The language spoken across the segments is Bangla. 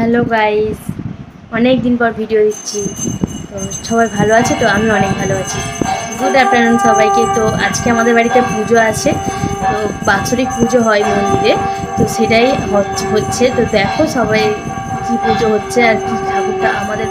হ্যালো গাইস, অনেক দিন পর ভিডিও দিচ্ছি। তো সবাই ভালো আছে? তো আমি অনেক ভালো আছি। গুড আফটারনুন সবাইকে। তো আজকে আমাদের বাড়িতে পুজো আছে। তো বাৎসরিক পুজো হয় মন্দিরে, তো সেটাই হচ্ছে। তো দেখো সবাই কি পুজো হচ্ছে আর কি ঠাকুরটা আমাদের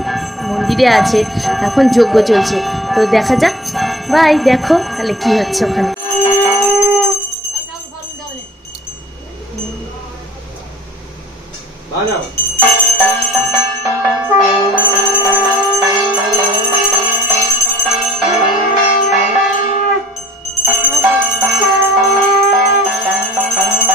মন্দিরে আছে, এখন যজ্ঞ চলছে। তো দেখা যাক, বাই। দেখো তাহলে কি হচ্ছে ওখানে।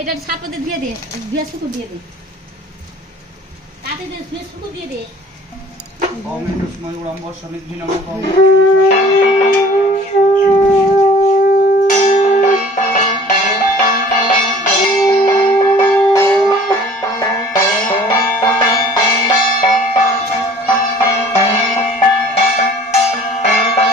এটা ছাপাতে দিয়ে দে, দিয়ে শুকু দিয়ে দে, তাতে দিয়ে শুকু দিয়ে দে। ওম তস্মৈ উড়ম্ব সমিদ্ধি নমঃ।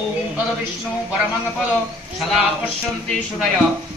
ओम तद विष्णु परमं पद सदा पश्यन्ति सुदय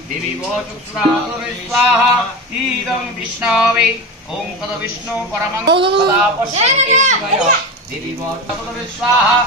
देवी वचुप्रातरे स्वाहा ईदं विष्णवे। ओम तद विष्णु परमं सदा पश्यन्ति सुदय देवी वचुप्रातरे स्वाहा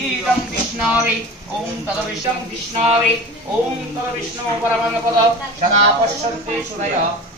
ईदं विष्णवे। ओम तद विष्णु विष्णवे। ओम तद विष्णु परमं पद सदा पश्यन्ति सुदय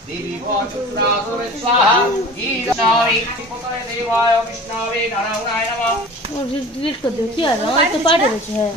देवी वचुप्रातरे स्वाहा ईदं विष्णवे। देवाय विष्णवे नारायणाय नमः। डिलीट कर दो, क्या है हमारे तो पाठ है।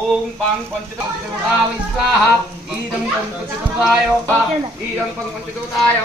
ओम पांग पंचतोताय स्वाहा ईदं पंचतोताय ईदं पंचतोताय।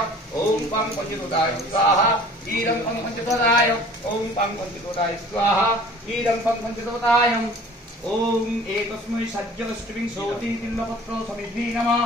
ओम पांग पंचतोताय स्वाहा ईदं पंचतोताय। ओम पांग पंचतोताय स्वाहा ईदं पंचतोताय। ओम एकस्मै सज्जवष्टविं सोति तिल्लपत्र समिद्धि नमः।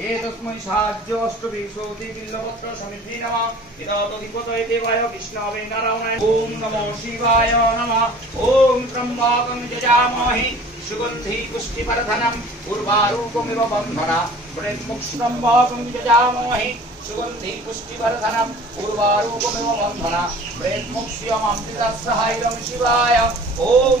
एतस्मै साज्योष्टविंशति बिल्लपत्र समिद्धि नमः। इदतोदिपतये देवाय विष्णवे नारायणाय। ओम नमो शिवाय नमः। ओम त्र्यम्बकं यजामहे सुगन्धि पुष्टिवर्धनम् उर्वारुकमिव बन्धना प्रेतमुक्षम्बकं यजामहे सुगन्धि पुष्टिवर्धनम् उर्वारुकमिव बन्धना प्रेतमुक्ष्यममृतस्सहायं शिवाय। ओम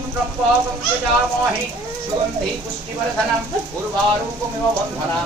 त्र्यम्बकं यजामहे सुगन्धि पुष्टिवर्धनम् उर्वारुकमिव बन्धना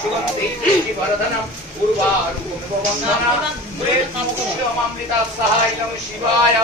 सुगन्धि पुष्टिवर्धनम् उर्वारुकमिव बन्धना प्रेतमुक्ष्यममृतस्सहायं शिवाय।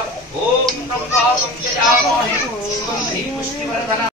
ओम त्र्यम्बकं यजामहे सुगन्धि पुष्टिवर्धनम्।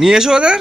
নিয়ে এসো ওদের।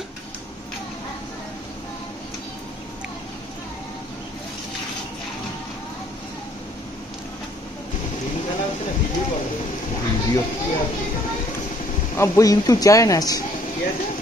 বই ইউটিউব চ্যানেল আছে,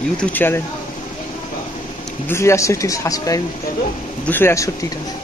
ইউটিউব চ্যানেল 261 সাবস্ক্রাইব, 261 আছে।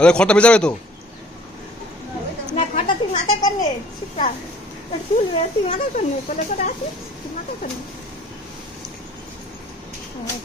अरे खट्टा बेचावे तो ना खट्टा तुम माता करने शिक्षा तो स्कूल में तुम माता करने कोले को आते तुम माता करने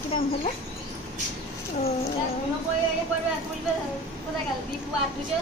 किराम होला ओ कोई ये पड़वे स्कूल में कोदा गल 20 बार तुझे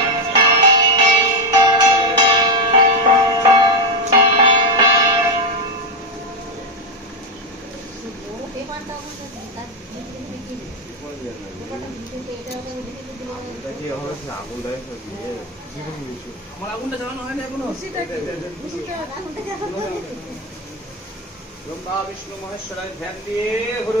ब्रह्मा विष्णु महेश्वर ध्यान दिए गुरु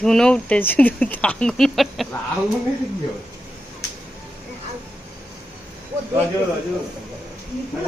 ধুনো উঠতে শুধু আগুন ও দেখতে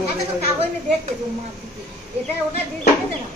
হাতে তো কাগজ নিয়ে দেখতে তো মার দিকে এটা ওটা দিয়ে দিতে না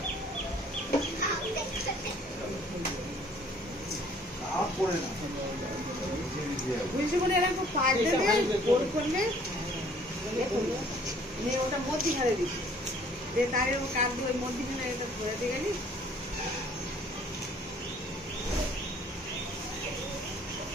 বুঝছি বলে এরকম পাঁচ দেবে গোল করলে নিয়ে ওটা মধ্যি ঘরে দিবি যে তারে ও কাট দিয়ে ওই মধ্যি ঘরে এটা ধরে দিয়ে গেলি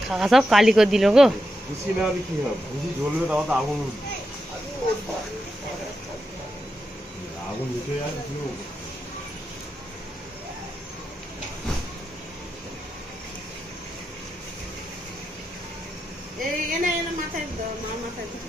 কাকা সব কালি করে দিল গো খুশি না হলে কি হবে খুশি জ্বলবে তাও তো আগুন আগুন নিচে যাবে কি হবে এই এনে এনে মাথায় দাও মা মাথায় দাও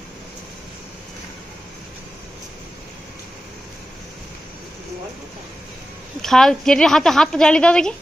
যেটির হাতে হাতটা জ্বালিয়ে দাও দেখি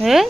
হ্যাঁ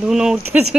ধুনো উঠতেছে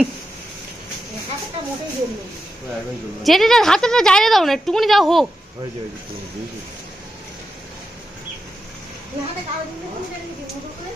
হাতটা মোটেই জ্বলবে একদম জ্বলবে যেটিটার হাতটা জ্বালিয়ে দাও না একটুকুনি দাও হোক হয়েছে বুঝেছি এই হাতে কাগজ নিয়ে তুমি জানি কি মোটর করে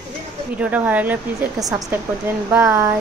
ভিডিওটা ভালো লাগলে প্লিজ একটা সাবস্ক্রাইব করে দেবেন বাই।